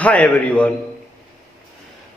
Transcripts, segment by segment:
Hi everyone,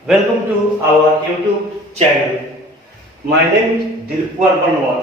welcome to our YouTube channel. My name is Dilpwar Banwal.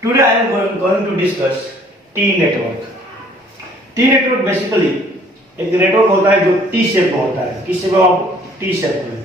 Today I am going to discuss T network. T network basically एक network होता है जो T shape में होता है. किस shape में? T शेप में.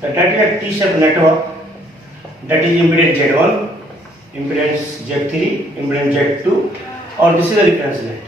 So that is a T shape network. That is impedance Z1, impedance Z3, impedance Z2, और this is a reference net.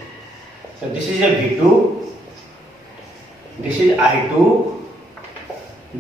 So this is a V2. This is I2,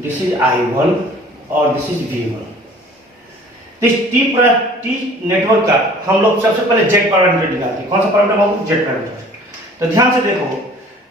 this is I1 और this is V1. तो इस T network का हम लोग सबसे पहले Z parameter निकालते हैं. कौन सा पैरामीटर बाबू? Z parameter. तो ध्यान से देखो,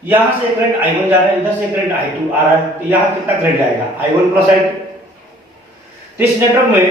यहाँ से करंट I1 जा रहा है, इधर से करंट I2 आ रहा है, तो यहाँ कितना करंट जाएगा? I1 plus I2. तो इस नेटवर्क में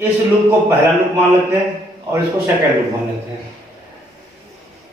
इस लूप को पहला लूप मान लेते हैं और इसको सेकंड लूप मान लेते हैं.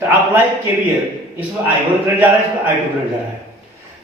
तो अप्लाई KVL, इसमें I1 करंट जा रहा है, इसमें I2 करंट जा रहा है.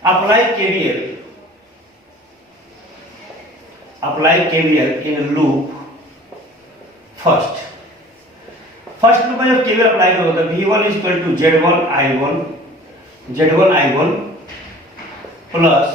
Apply KVL in loop first. First loop में जब KVL अप्लाई करोगे तो V1 is equal to Z1 I1 plus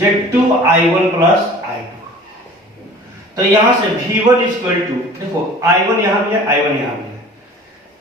Z2 I1 plus I2. तो यहाँ से V1 is equal to, देखो I1 यहाँ भी है, I1 यहाँ भी है,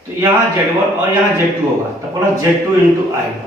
तो यहाँ Z1 और यहाँ Z2 होगा, तो plus Z2 into I1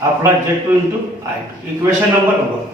apply Z2 into I2. Equation number 1.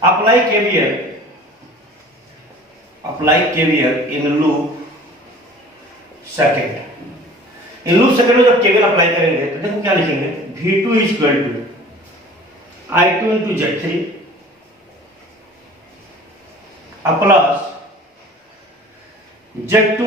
Apply KVL in loop second. In loop second में जब KVL अप्लाई करेंगे तो देखो क्या लिखेंगे? V2 is equal to I2 into Z3 plus Z2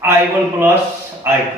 I1 plus I2.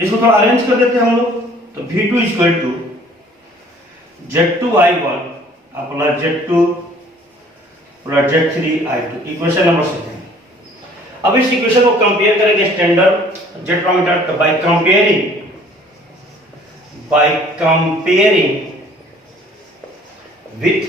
इसको थोड़ा arrange कर देते हैं हम लोग. तो V2 is equal to Z2 I1 plus Z2 plus Z3 I2. Equation number 2. अब इस इक्वेशन को कंपेयर करेंगे स्टैंडर्ड Z पैरामीटर. तो by comparing with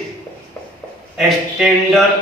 standard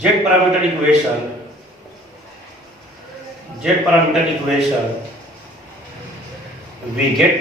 Z parameter equation we get.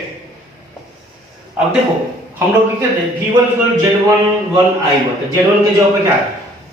अब देखो हम लोग लिखते थे V1 इक्वल Z11 I1. तो Z1 के जगह पे क्या है?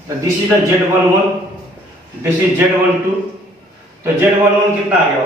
तो this is the Z11, this is Z12. तो Z11 कितना आ गया?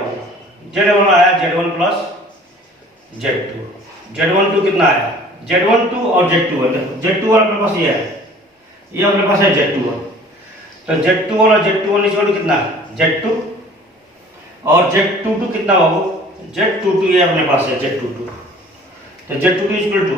Z11 आया Z1 प्लस Z2. Z12 कितना आया? Z12 और Z21. देखो Z21 अपने पास ये है, ये अपने पास है Z21. तो Z21 और Z21 इक्वल कितना है? Z2 और Z22 कितना बाबू? Z22 ये अपने पास है Z22. तो Z22 equal to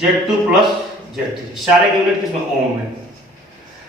Z2 plus Z3. सारे के यूनिट किसमें? ओम में.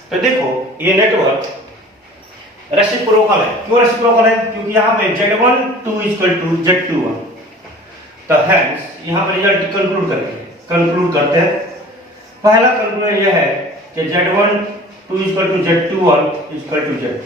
तो देखो ये नेटवर्क रेसिप्रोकल है. क्यों रेसिप्रोकल है? क्योंकि यहाँ पे Z12 इक्वल टू Z21. तो हेंस यहाँ पे रिजल्ट कंक्लूड करते हैं. पहला कंक्लूजन ये है कि Z12 equal to Z21 equal to Z2.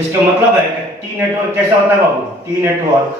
इसका मतलब है कि T नेटवर्क कैसा होता है बाबू? T network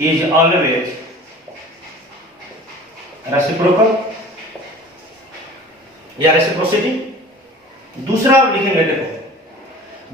is always reciprocal या रेसिप्रोसिटी. दूसरा लिखेंगे, देखो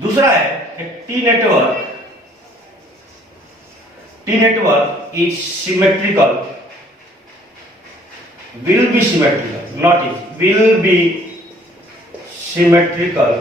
दूसरा है कि T network is symmetrical, will be symmetrical, not is, will be symmetrical.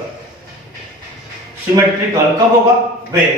कब होगा? when,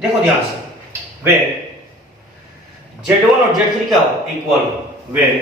देखो ध्यान से, when Z1 और Z3 क्या हो? इक्वल हो. when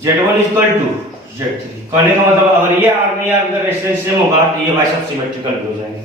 Z1 is equal to Z3. कहने का मतलब अगर ये आर्म या अगर रेजिस्टेंस सेम होगा तो ये बाइसेप सिमेट्रिकल हो जाएंगे.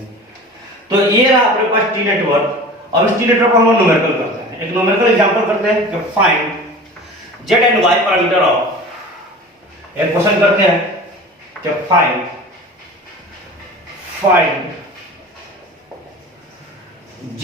तो ये रहा अपने पास T नेटवर्क. और इस T नेटवर्क को हम लोग न्यूमेरिकल करते हैं. एक न्यूमेरिकल एग्जांपल करते हैं कि find Z and Y parameter of. एक क्वेश्चन करते हैं कि find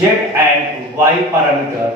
Z and Y parameter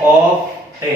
of a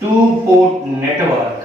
two-port network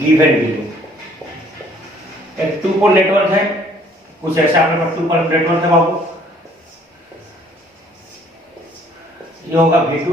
given below. एक टू पोर्ट नेटवर्क है, कुछ ऐसा अपने पास टू पोर्ट नेटवर्क है बाबू. ये होगा V2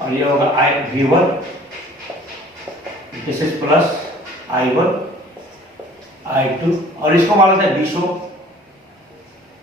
और ये होगा V1. This is plus I1 I2 और इसको माना था 20 ओम,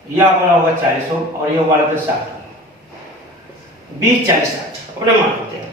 यह अपना होगा 40 ओम और ये माना था 60 ओम। 20 40 60 अपने मान लेते हैं,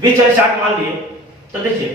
20 40 60 मान लिए। तो देखिए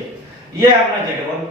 ये अपना Z1,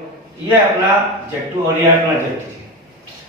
ये अपना Z2 और ये अपना Z3।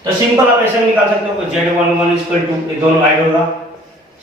तो सिंपल आप ऐसे निकाल सकते हो कि Z11 इक्वल टू ये दोनों ऐड होगा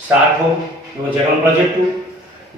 60 ओम, वो Z1 प्लस Z2,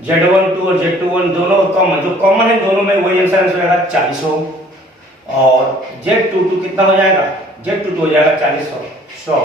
Z12 और Z21 दोनों कॉमन, जो कॉमन है दोनों में वही आंसर हो जाएगा 40 ओम। और Z22 कितना हो जाएगा, Z22 हो जाएगा 40 100।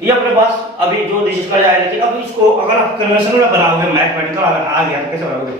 ये अपने पास अभी जो डिजिट का जाएगा, लेकिन अब इसको अगर आप कन्वर्शन में बनाओगे मैथमेटिकल अगर आ गया तो कैसे बनाओगे,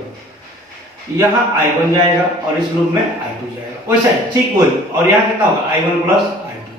यहाँ I1 जाएगा और इस लूप में I2 जाएगा, वैसे ठीक वही। और यहाँ कितना होगा I1 प्लस I2।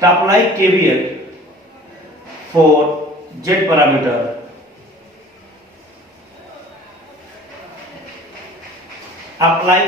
तो apply KVL for Z parameter, apply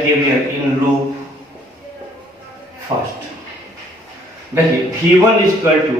KVL in loop first। देखिए V1 इक्वल टू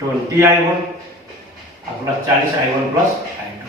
20I1 अपना 40 I1 प्लस I2।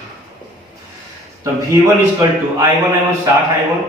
तो V1 equal to I1 60 I1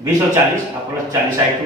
20 और 40 अपना 40 I2।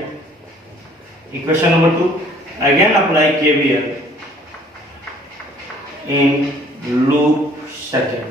Equation number 2 again apply KVL in loop second.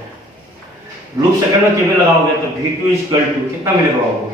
Loop second में केवल लगाओगे तो V2 equal to कितना मिलेगा आपको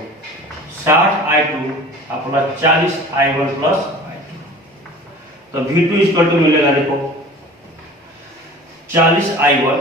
60 I2 अपना 40 I1 प्लस I2। तो V2 इक्वल टू मिलेगा देखो 40 I1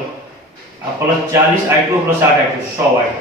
अपना 40 I2 plus 60 I2 100 I2।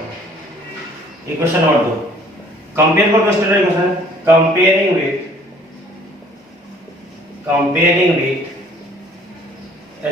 Equation number 2 compare कर standard equation, comparing with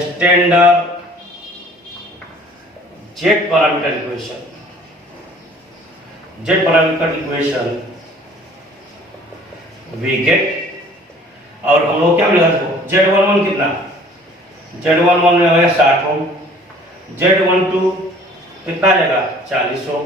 standard Z parameter equation we get. और हम लोग क्या मिलेगा देखो Z11 कितना, Z11 में आएगा 60 ओम, Z12 कितना आएगा 40 ओम,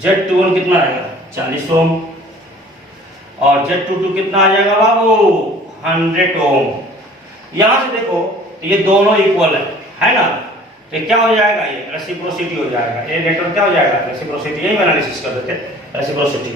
Z21 कितना आएगा 40 ओम और Z22 कितना आ जाएगा बाबू 100 ओम। यहां से देखो तो ये दोनों इक्वल है ना, तो क्या हो जाएगा ये रेसिप्रोसिटी हो जाएगा। ये नेटवर्क क्या हो जाएगा रेसिप्रोसिटी, यही एनालिसिस कर देते रेसिप्रोसिटी।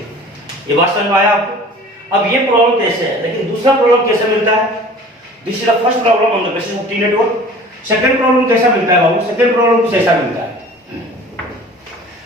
ये बात समझ में आया आपको। अब ये प्रॉब्लम कैसे है, लेकिन दूसरा प्रॉब्लम कैसे मिलता है, this is the first problem on the basis of T network. Second problem कैसा मिलता है बाबू, सेकंड प्रॉब्लम कुछ ऐसा मिलता है।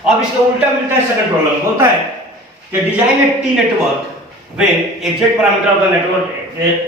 अब इसका उल्टा मिलता है सेकंड प्रॉब्लम होता है कि design A T network when exact parameter of the network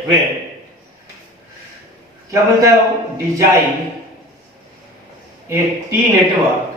when क्या मिलता है बाबू, design a T network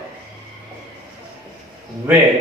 when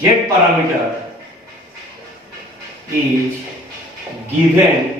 Z parameter is given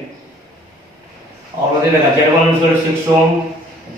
और देगा Z1 equal 6 ohm,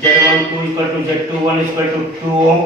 Z12 equal to Z21 equal to 2 ohm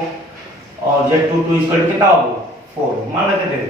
और Z22 equal to कितना होगा 4। मान लेते हैं।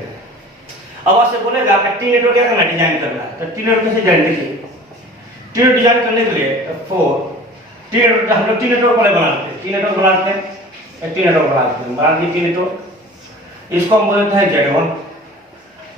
अब आपसे बोलेगा कि टी नेटवर्क क्या करना है, डिजाइन करना है। तो टी नेटवर्क कैसे डिजाइन, देखिए टी नेटवर्क डिजाइन करने के लिए टी नेटवर्क हम लोग टी नेटवर्क बनाते हैं, टी नेटवर्क बनाते हैं, टी नेटवर्क बना दिए टी नेटवर्क। इसको हम बोलते हैं Z1,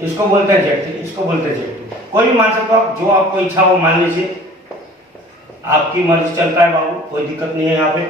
इसको बोलते हैं Z3, इसको बोलते हैं Z2। कोई भी मान सकते हो आप, जो आपको इच्छा हो मान लीजिए, आपकी मर्जी चलता है बाबू, कोई दिक्कत नहीं है यहाँ पे।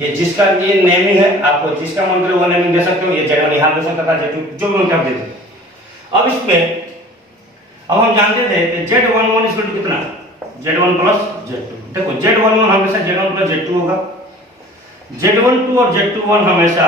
ये जिसका ये नेमिंग है, आपको जिसका मन करे वो नेमिंग दे सकते हो। ये Z1 यहाँ दे सकता था, Z2 जो भी मन आप दे दो। अब इसमें अब हम जानते थे कि Z11 इक्वल टू कितना Z1 प्लस Z2। देखो Z11 हमेशा Z1 प्लस Z2 होगा, Z12 और Z21 हमेशा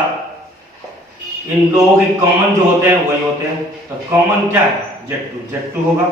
इन दो ही कॉमन जो होते हैं वही होते हैं। तो कॉमन क्या है Z2 होगा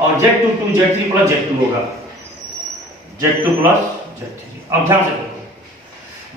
और Z22 Z3 प्लस Z2 होगा, Z2 प्लस Z3। अब ध्यान से देखो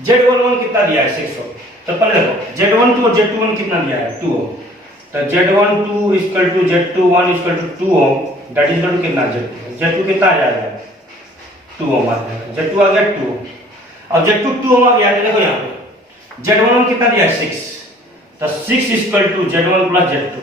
Z11 कितना दिया है 6 ओम। तो पहले देखो Z12 और Z21 कितना दिया है 2 ओम। तो Z12 equal to Z21 equal to 2 ohm, that is equal to कितना Z2 कितना आ जाएगा 2 ओम आ जाएगा। Z2 आ गया 2 और Z2 2 ओम आ गया। देखो यहाँ पे Z11 कितना दिया है 6, तो 6 equal to Z1 plus Z2।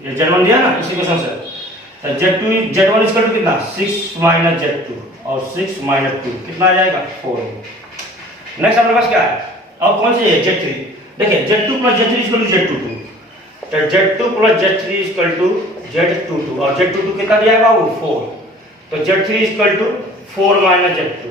ये Z1 दिया ना इसी क्वेश्चन से। तो Z1 इक्वल टू कितना 6 माइनस Z2 और 6 माइनस 2 कितना आ जाएगा 4 ओम। नेक्स्ट हमारे पास क्या है, अब कौन सी है Z3। देखिए Z2 plus Z3 equal to Z22, तो Z2 plus Z3 equal to Z22 और Z22 कितना दिया है बाबू 4। तो Z3 equal to 4 minus Z2,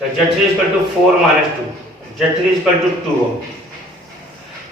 तो Z3 equal to 4 minus 2 Z3 equal to 2 ohm.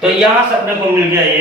तो यहां से अपने को मिल गया ये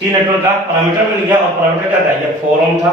टी नेटवर्क का पैरामीटर मिल गया, और पैरामीटर क्या था, ये 4 ओम था,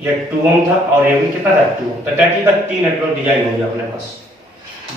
ये 2 ओम था, और ये भी कितना था 2 ओम। तो that is the T network design हो गया अपने पास।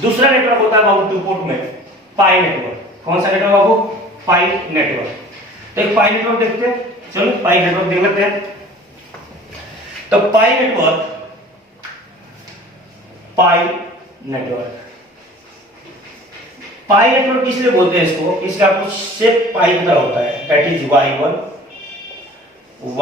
दूसरा नेटवर्क होता है बाबू 2 पोर्ट में पाई नेटवर्क। कौन सा नेटवर्क बाबू, पाई नेटवर्क। तो एक पाई नेटवर्क देखते हैं, चलो पाई नेटवर्क देख लेते हैं। तो पाई नेटवर्क पाई नेटवर्क किस लिए बोलते हैं इसको, इसका कुछ शेप पाई की तरह होता है, दैट इज y1 y,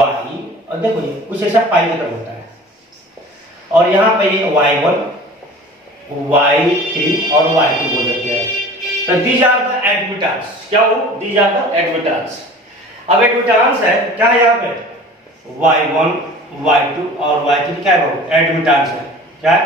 और देखो ये कुछ ऐसा पाई की तरह होता है, और यहां पे ये y1 y3 और y2 बोल देते हैं। तो दीज आर द एडमिटेंस, क्या हो, दीज आर द एडमिटेंस। अब एडमिटेंस है क्या है यहाँ पे, y1 y2 और y3 क्या है, एडमिटेंस है, क्या है,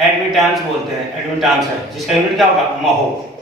एडमिटेंस बोलते हैं, एडमिटेंस है, जिसका यूनिट क्या होगा, महो।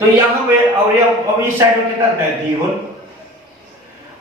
तो यहाँ पे और ये अब इस साइड में कितना है V1।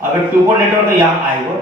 अब एक 2 पोर्ट नेटवर्क है, यहाँ I1,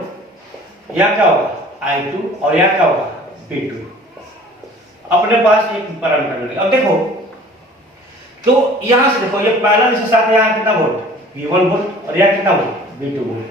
यहाँ क्या होगा I2, और यहाँ क्या होगा V2। अपने पास एक पैरामीटर मिलेगा। अब देखो तो यहां से देखो, ये पहला इसके साथ यहाँ कितना वोल्ट V1 वोल्ट, और यहाँ कितना वोल्ट V2 वोल्ट।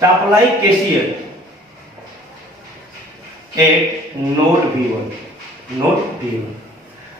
तो apply KCL eight node V1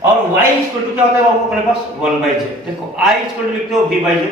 और y इक्वल टू क्या होता है बाबू अपने पास 1/z। देखो I इक्वल टू लिखते हो V/z,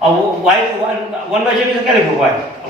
और वो y 1/z का क्या लिखो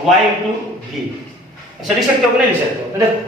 y इनटू v, ऐसा लिख सकते हो कि नहीं लिख सकते हो। तो देखो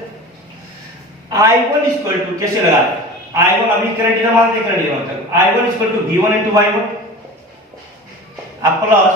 I1 इक्वल टू कैसे लगा है, I1 अभी करंट इधर मानते, करंट इधर मानते, I1 equal to V1 into y1 अब plus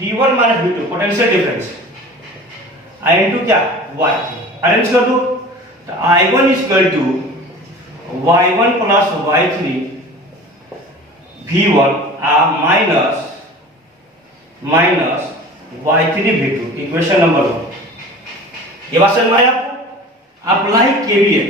V1 minus V2 potential difference I into क्या y3, अरेंज कर दो। तो I1 equal to y1 plus y3 V1 minus y3 V2, equation number 1। ये बात समझ में आई आपको। Apply KVL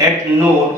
at node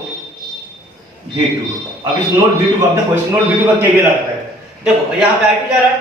V2। अब इस नोड V2 का देखो, इस नोड V2 का KVL आता है, देखो यहाँ पे I2 जा रहा है,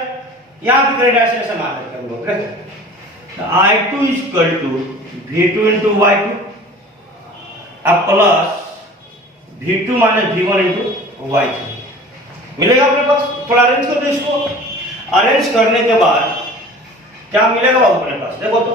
यहाँ भी करंट ऐसे मान लेते हैं हम लोग। I2 equal to V2 into y2 अब plus V2 minus V1 into y3 मिलेगा अपने पास। थोड़ा अरेंज कर दो इसको, अरेंज करने के बाद क्या मिलेगा बाबू अपने पास, देखो तो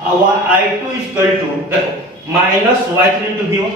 I2 इक्वल टू देखो माइनस y3 इंटू V1,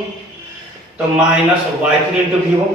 तो माइनस y3 इंटू V1।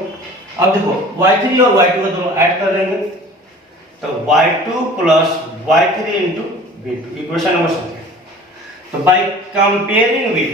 अब देखो y3 और y2 का दोनों ऐड कर देंगे, तो y2 plus y3 into V2, equation number 7। तो by comparing with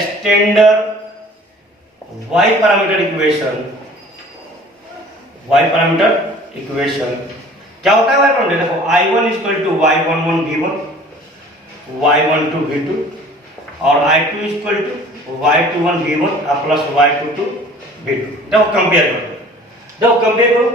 standard y parameter equation क्या होता है y पैरामीटर, देखो I1 equal to y11 V1 y12 V2 और I2 equal to y21 V1 plus y22 V2। देखो compare करो,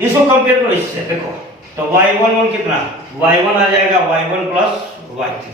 इसको compare करो इससे, देखो तो y11 कितना, y1 आ जाएगा y1 प्लस y3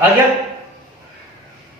आ गया,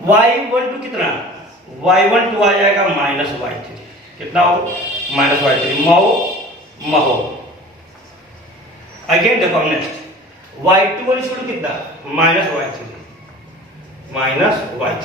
y12 कितना, y12 आ जाएगा माइनस y3, कितना हो माइनस y3, महो। अगेन देखो नेक्स्ट y21 इक्वल कितना माइनस y3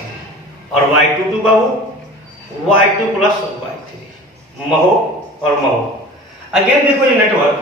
और y22 का वो y2 प्लस y3, महो और महो। अगेन देखो ये नेटवर्क,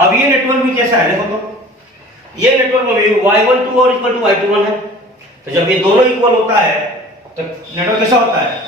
अब ये नेटवर्क भी कैसा है देखो, तो ये नेटवर्क में भी y12 और इक्वल टू y21 है। तो जब ये दोनों इक्वल होता है तो नेटवर्क कैसा होता है,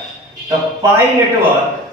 तो पाई नेटवर्क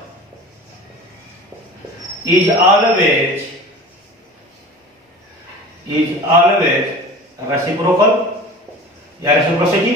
इज ऑलवेज रेसिप्रोकल या रेसिप्रोसिटी,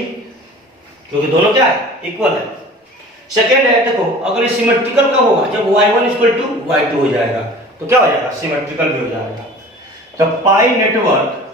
क्योंकि दोनों क्या है इक्वल है। सेकेंड है देखो, अगर ये सिमेट्रिकल कब होगा, जब y1 इक्वल टू y2 हो जाएगा, तो क्या हो जाएगा सिमेट्रिकल भी हो जाएगा। तो पाई network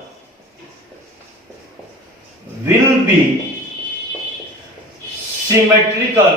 will be symmetrical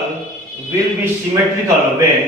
when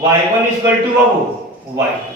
y1 is equal to y2।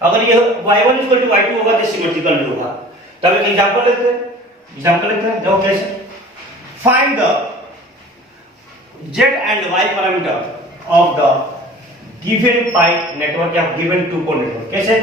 अगर ये y1 is equal to y2 होगा तो सिमेट्रिकल भी होगा। तब एक एग्जांपल लेते हैं, देखो कैसे, find the z and y parameter of the given pie network या गिवन टू पोर्ट नेटवर्क। कैसे?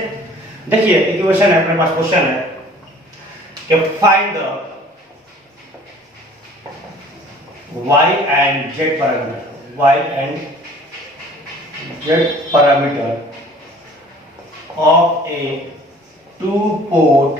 देखिए इक्वेशन है अपने पास, क्वेश्चन है कि find the y and z parameter of a two port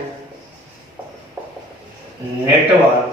network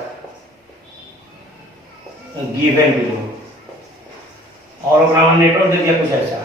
given below। और अपना नेटवर्क दे दिया कुछ ऐसा,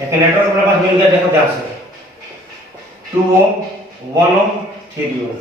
एक नेटवर्क अपने पास मिल गया, देखो ध्यान से 2 ओम 1 ओम 3 ओम।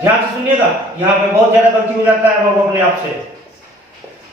ध्यान से सुनिएगा, यहाँ पे बहुत ज्यादा गलती हो जाता है लोगों अपने आप से।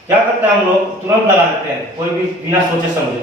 क्या करते हैं हम लोग, तुरंत लगा देते हैं कोई भी बिना सोचे समझे।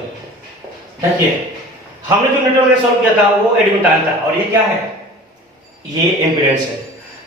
देखिए हमने जो नेटवर्क सॉल्व किया था वो एडमिटेंस था, और ये क्या है, ये इम्पीडेंस है।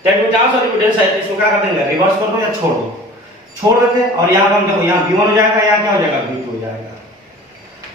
तो एडमिटेंस और इम्पीडेंस है, इसको क्या कर देंगे, रिवर्स कर दो या छोड़ दो, छोड़ देते हैं। और यहाँ हम देखो, यहाँ V1 हो जाएगा, यहाँ क्या हो जाएगा V2 हो जाएगा,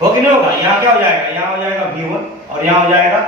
हो कि नहीं होगा? यहाँ क्या हो जाएगा, यहाँ हो जाएगा V1 और यहाँ हो जाएगा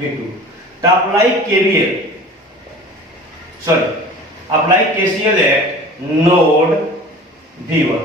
V2। तो apply KVL, sorry apply KCL है नोड V1।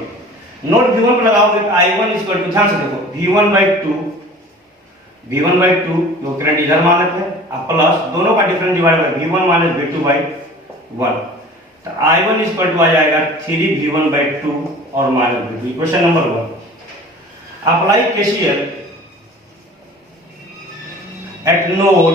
नोड V1 पर लगाओगे तो I1 इक्वल टू, ध्यान से देखो V1/2 जो करंट इधर मान लेते हैं, अब प्लस दोनों का difference divide by V1 minus V2/1। तो I1 इक्वल टू आ जाएगा 3V1/2 और minus V2। Equation number 1। Apply KCL eight node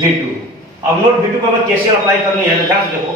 V2। अब नोड V2 पर हमें KCL अप्लाई करनी है, तो ध्यान से देखो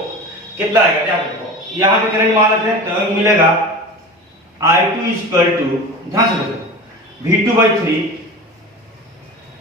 कितना आएगा, ध्यान से देखो यहाँ पे करंट मान लेते हैं, तो मिलेगा I2 इक्वल टू, ध्यान से देखो V2/3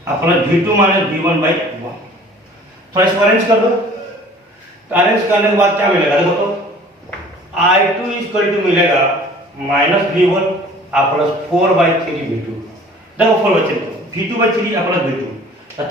अपना V2 माइनस V1/1। थोड़ा इसको अरेंज कर दो, तो अरेंज करने के बाद क्या मिलेगा, देखो तो I2 इक्वल टू मिलेगा माइनस V1 प्लस 4/3 V2। देखो 4/3 V2/3 प्लस V2, तो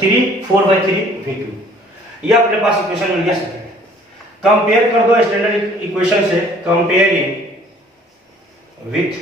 4/3 V2। ये अपने पास इक्वेशन मिल गया। सेकंड कंपेयर कर दो स्टैंडर्ड इक्वेशन से, comparing with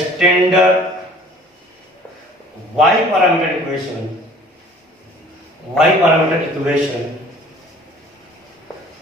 standard y parameter equation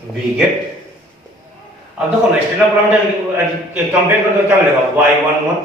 we get. अब देखो ना स्टैंडर्ड पैरामीटर कंपेयर कर दो, क्या मिलेगा y11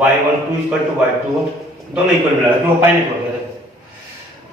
y12 equal to y21, दोनों इक्वल मिलेगा क्योंकि पाई नेटवर्क है।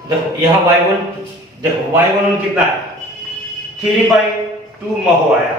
देखो यहाँ y1, देखो y11 कितना है 3/2 महो आया,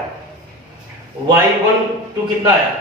y12 कितना आया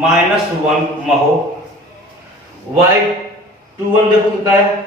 -1 महो, y21 देखो कितना है,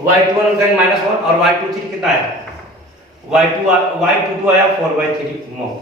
y21 का -1 और y23 कितना आया, y22 आया 4/3 महो।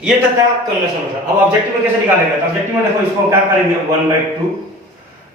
ये था कन्वेंशन। अब ऑब्जेक्टिव में कैसे निकालेंगे, तो ऑब्जेक्टिव में देखो इसको क्या करेंगे 1/2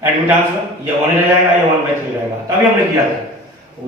एडमिटेंस में, ये 1 रह जाएगा, ये 1/3 रहेगा। तभी हमने किया था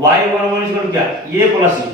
y11 इक्वल टू क्या, ये प्लस ये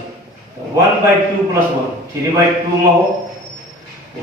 1/2 plus 1 3/2 mho,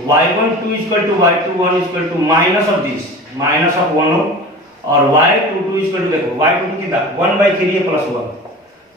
y12 equal to y21 equal to minus of this minus of 1 और y22 इक्वल टू देखो y22 कितना 1/3 प्लस 1,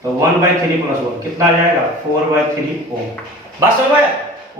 तो 1/3 प्लस 1 कितना आ जाएगा 4/3 ओम। बात समझ में?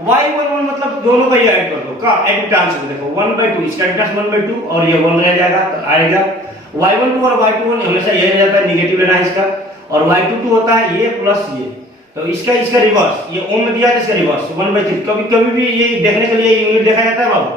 y11 मतलब दोनों का ये ऐड कर दो, का एडमिटेंस में देखो 1/2, इसका एडमिटेंस 1/2 और ये 1 रह जाएगा, तो आएगा y12 और y21 हमेशा ये रह जाता है, नेगेटिव लेना है इसका, और y22 होता है ये प्लस ये, तो इसका रिवर्स, ये ओम में दिया है, इसका रिवर्स 1/3। कभी भी ये देखने के लिए यूनिट देखा जाता है बाबू,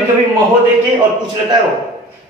कभी महो देके और पूछ लेता है वो,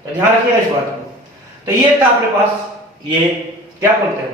तो ध्यान रखिएगा इस बात को। तो ये था अपने पास, ये क्या बोलते हैं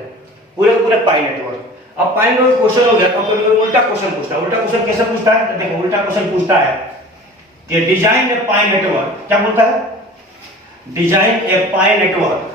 पूरे पाई नेटवर्क। अब पाई नेटवर्क क्वेश्चन हो गया, तो उल्टा क्वेश्चन पूछता है। उल्टा क्वेश्चन कैसे पूछता है, तो देखो उल्टा क्वेश्चन पूछता है कि डिजाइन ए पाई नेटवर्क, क्या बोलता है, design A pi network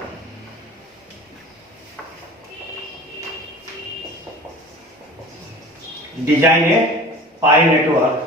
design a pi network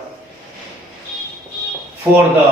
for the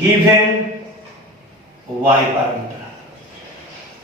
given y parameter।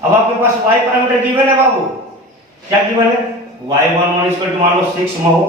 अब आपके पास y पैरामीटर गिवन है बाबू, क्या गिवन है, y11 इक्वल टू मान लो 6 महो,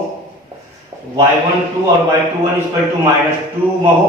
y12 और y21 इक्वल टू -2 महो,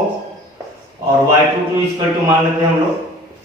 और y22 इक्वल टू मान लेते हैं हम लोग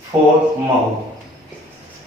4 महो।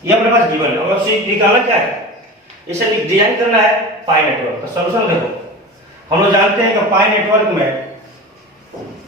ये अपने पास गिवन है। अब निकालना क्या है, इसे डिजाइन करना है पाई नेटवर्क। तो सॉल्यूशन देखो, हम लोग जानते हैं कि पाई नेटवर्क में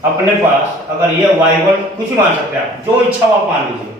अपने पास अगर ये y1 कुछ भी मान सकते हैं आप, जो इच्छा हो आप मान लीजिए।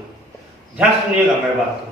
ध्यान सुनिएगा मेरी बात को,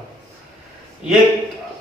ये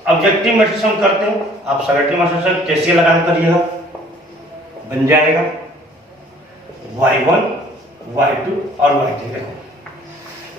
ऑब्जेक्टिव मैट्रिक्स हम करते हैं, आप सलेक्टिव मैट्रिक्स कैसे लगा करिएगा, बन जाएगा y1, y2 और y3। देखो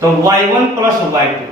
तो y1 plus y2,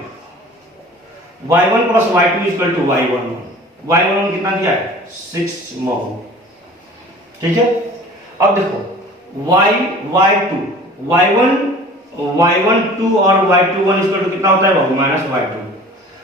y1 plus y2 equal to y11। y11 कितना दिया है 6 मोल, ठीक है। अब देखो y2, y1 2 और y21 इक्वल टू कितना होता है बाबू माइनस y2,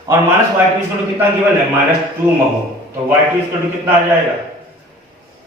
और माइनस y2 इक्वल टू कितना गिवन है माइनस 2 मोल, तो y2 इक्वल टू कितना आ जाएगा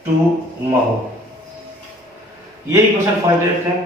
2 मोल। ये इक्वेशन फर्स्ट देखते हैं।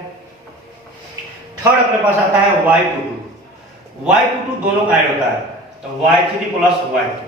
थर्ड अपने पास आता है y22 दोनों का ऐड होता है, तो y3 प्लस y2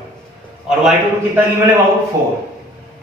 और y22 कितना गिवन है बाबू 4,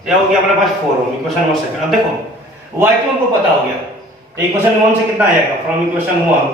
क्या हो गया अपने पास 4 होगा इक्वेशन 1 से। अब देखो y2 हमको पता हो गया, तो इक्वेशन 1 से कितना आएगा फ्रॉम इक्वेशन 1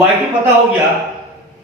y2 पता हो गया,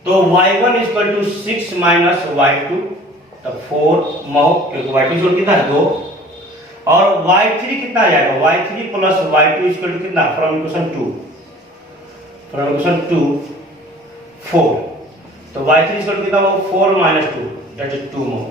तो y1 equal to 6 minus y2, तो 4 महो, क्योंकि y2 इक्वल कितना है 2, और y3 कितना आ जाएगा y3 plus y2 equal to कितना फ्रॉम इक्वेशन 2 4, तो y3 इक्वल कितना हो 4 माइनस 2 दैट इज 2 मोल।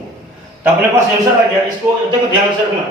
तो अपने पास आंसर आ गया। इसको देखो ध्यान से रखना,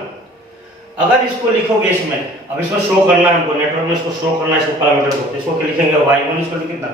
अगर इसको लिखोगे इसमें, अब इसको शो करना है हमको नेटवर्क में, इसको शो करना है इसको पैरामीटर को, इसको क्या लिखेंगे y1 इक्वल टू कितना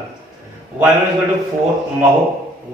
y1 equal to 4 mho,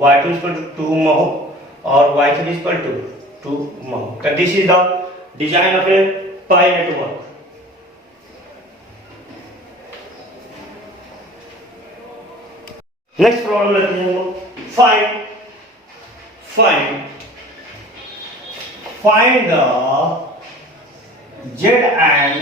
y2 equal to 2 mho और y3 इक्वल टू 2 महो। तो this is the design of a pi network. Next problem लेते हैं हम लोग, find the z and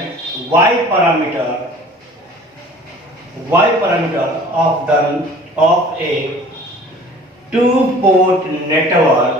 y parameter of a two-port network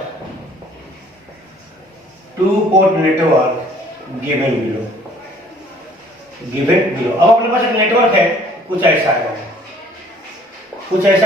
given below। अब अपने पास एक network है, कुछ ऐसा है,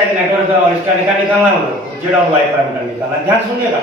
एक नेटवर्क है और इसका निकालना है हम लोग z और y पैरामीटर निकालना। ध्यान सुनिएगा,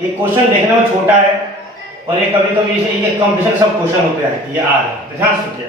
ये क्वेश्चन देखने में छोटा है और ये कभी-कभी ये कंपटीशन सब क्वेश्चन होते हैं, ये आ रहा है, ध्यान सुनिए।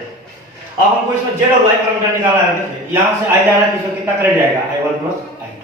अब हमको इसमें z और y पैरामीटर निकालना है। देखिए यहां से i जा रहा है, इसमें कितना करंट जाएगा i1 प्लस i2।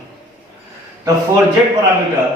तो फॉर z पैरामीटर,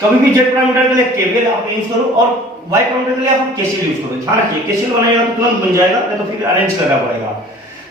कभी भी z पैरामीटर के लिए केवीएल आप यूज करो और y पैरामीटर के लिए आप केसीएल यूज करो। ध्यान रखिए केसीएल बनाएगा तो तुरंत बन जाएगा, नहीं तो फिर अरेंज करना पड़ेगा।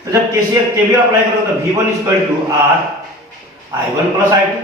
तो जब केवीएल अप्लाई करोगे तो v1 equal to r i1 plus i2,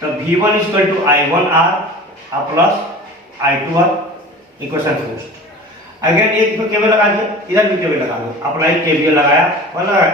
तो v1 equal to i1 r plus i2 r equation first. Again एक तो केवीएल लगा दिया, इधर भी केवीएल लगा दो, अप्लाई केवीएल लगाया,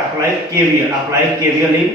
apply KVL in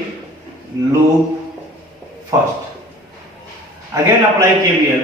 loop first, again apply KVL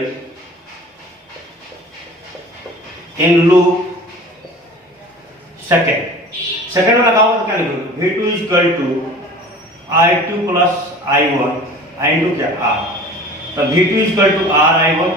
in loop second में लगाओ तो क्या लिखोगे v2 equal to i2 plus i1 i2 क्या r, तो v2 equal to r i1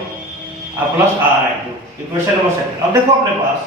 plus r i2 equation number second. अब देखो अपने पास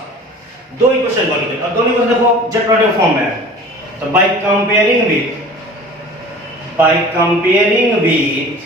दो इक्वेशन बन गए, अब दोनों इक्वेशन देखो जेट प्रोडक्ट फॉर्म में है, तो by comparing with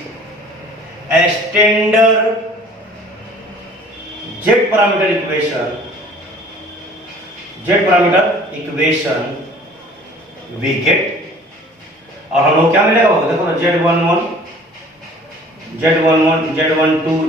a standard z parameter equation we get, और हम लोग क्या मिलेगा वो देखो ना z11 z12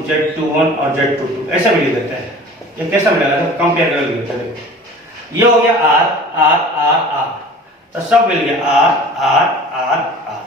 z21 और z22 ऐसा भी लिख देते हैं। ये कैसा मिलेगा तो कंपेयर करके लिख देते हैं। ये हो गया r r r r, तो सब मिल गया r r r r।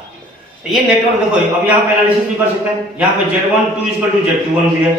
तो ये नेटवर्क देखो, अब यहाँ पे एनालिसिस भी कर सकते हैं। यहाँ पे z12 इक्वल टू z21 भी है,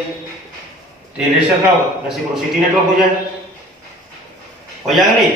तो ये रेशियो का रेसिप्रोसिटी नेटवर्क हो जाएगा नहीं,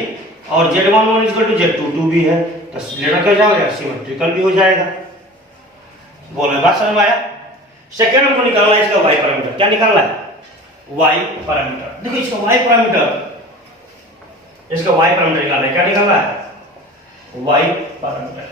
और z11 इक्वल टू z22 भी है, तो नेटवर्क क्या हो जाएगा सिमेट्रिकल भी हो जाएगा। बोलो बात समझ में आया। सेकेंड हमको निकालना है इसका y पैरामीटर। क्या निकालना है y पैरामीटर। देखो इसका y पैरामीटर निकालना है। क्या निकालना है y पैरामीटर।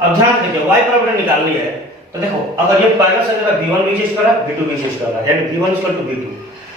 अब ध्यान दीजिए y पैरामीटर निकालनी है, तो देखो अगर ये पैरेलल सर्किट का v1 भी एक्सिस्ट कर रहा है v2 भी एक्सिस्ट कर रहा है, यानी v1 v2,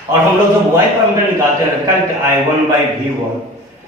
और हम लोग जब y पैरामीटर निकालते हैं निकालते हैं i1 v1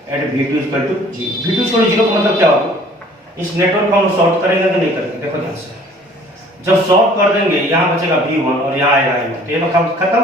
and v2 0। v2 0 का मतलब क्या होगा, इस नेटवर्क को हम शॉर्ट करेंगे कि नहीं करेंगे। देखो ध्यान से, जब शॉर्ट कर देंगे यहाँ बचेगा v1 और यहाँ आएगा i1, तो ये तो खत्म।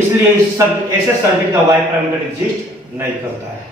इसलिए इस ऐसे सर्किट का y पैरामीटर एग्जिस्ट नहीं करता है।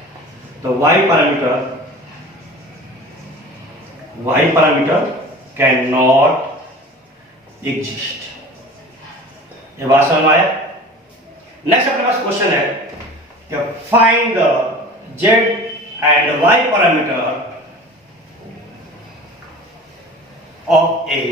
तो y parameter can not exist. ये बात समझ में आया। नेक्स्ट अपने पास क्वेश्चन है कि find the Z and Y parameter of a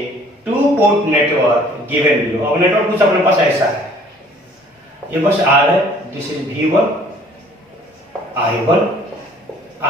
two port network given below. अब नेटवर्क कुछ अपने पास ऐसा है, ये बस आर है, this is V1, I1,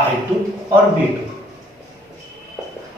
I2 और V2।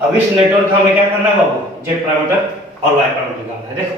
अब इस नेटवर्क हमें क्या करना है बाबू, जेड पैरामीटर और वाई पैरामीटर निकालना है। देखो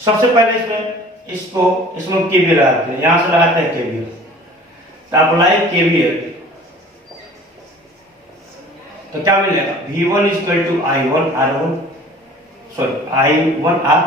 सबसे पहले इसमें केवीएल लगाते हैं, यहां से लगाते हैं केवीएल, तो अप्लाई केवीएल, तो क्या मिलेगा V1 equal to I1 R1 sorry I1 R,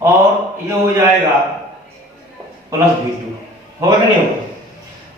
और ये हो जाएगा प्लस V2, होगा कि नहीं होगा।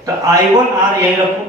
तो I1 R यही रखो,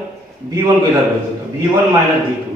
V1 को इधर रख दो, तो V1 माइनस V2,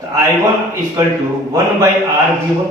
तो I1 equal to 1 by R V1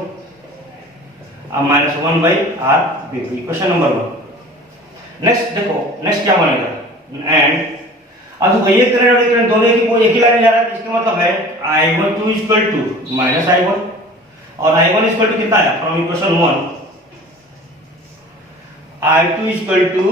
और minus 1 by R V2। Question number 1। Next देखो, नेक्स्ट क्या बनेगा, एंड अब देखो ये करंट और ये करंट दोनों एक ही लाइन में जा रहा है, इसका मतलब है I12 equal to minus I1 और I1 इक्वल टू कितना है from equation 1, I2 equal to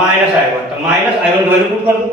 minus I1, तो माइनस I1 की वैल्यू पुट कर दो,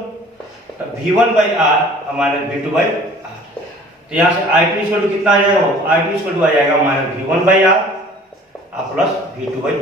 तो V1 बाई R और माइनस V2 बाई R, तो यहाँ से I2 इक्वल टू कितना आ जाएगा, I2 इक्वल टू आ जाएगा माइनस V1 बाई R और plus V2 by R।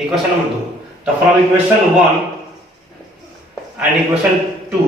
Equation number 2, तो from equation 1 and equation 2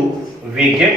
we get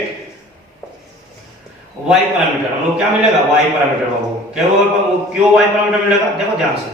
y parameter. हम लोग क्या मिलेगा, y पैरामीटर बाबू, क्यों y पैरामीटर मिलेगा, देखो ध्यान से,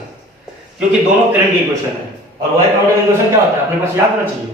क्योंकि दोनों करंट की इक्वेशन है और y पैरामीटर इक्वेशन क्या होता है अपने पास याद होना चाहिए,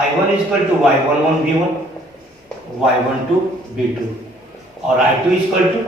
I1 equal to y11 V1, y12 V2 और I2 equal to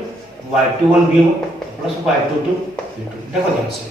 y21 V1 plus y22 V2। देखो ध्यान से,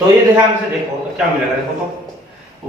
तो ये ध्यान से देखो तो क्या मिलेगा, देखो तो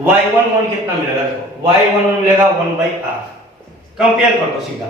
y11 कितना मिलेगा, देखो y11 मिलेगा 1 बाई R, कंपेयर कर दो सीधा,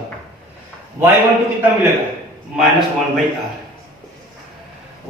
y12 कितना मिलेगा minus 1 by R,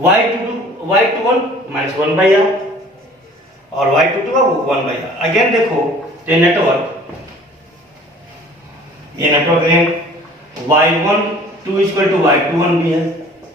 y21 minus 1 by R और y22 का 1 बाई R। अगेन देखो ये नेटवर्क है, y12 इक्वल टू y21 भी है,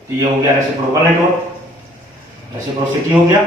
तो ये हो गया रेसिप्रोकल नेटवर्क, रेसिप्रोसिटी हो गया।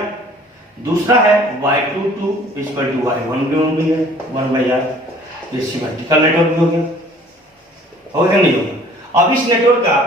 दूसरा है y22 इक्वल टू y1 भी है 1 बाई R, ये सिमेट्रिकल नेटवर्क भी हो गया, होगा नहीं होगा। अब इस नेटवर्क का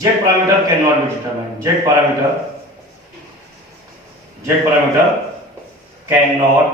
Z parameter can not be determined, Z parameter can not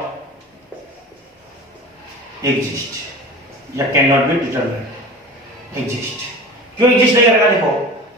exist या can not be determined exist. क्यों एग्जिस्ट नहीं करेगा, देखो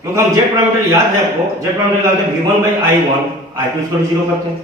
क्योंकि हम जेड पैरामीटर याद है आपको, जेड पैरामीटर लगाते हैं V1 by I1, I2 equal to 0 करते हैं,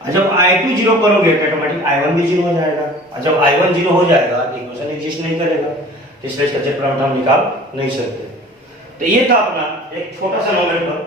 और जब I2 0 करोगे तो ऑटोमेटिक I1 भी 0 हो जाएगा, और जब I1 0 हो जाएगा तो इक्वेशन एग्जिस्ट नहीं करेगा, तो इसलिए इसका जेड पैरामीटर हम निकाल नहीं सकते। तो ये था अपना एक छोटा सा नोमेन पर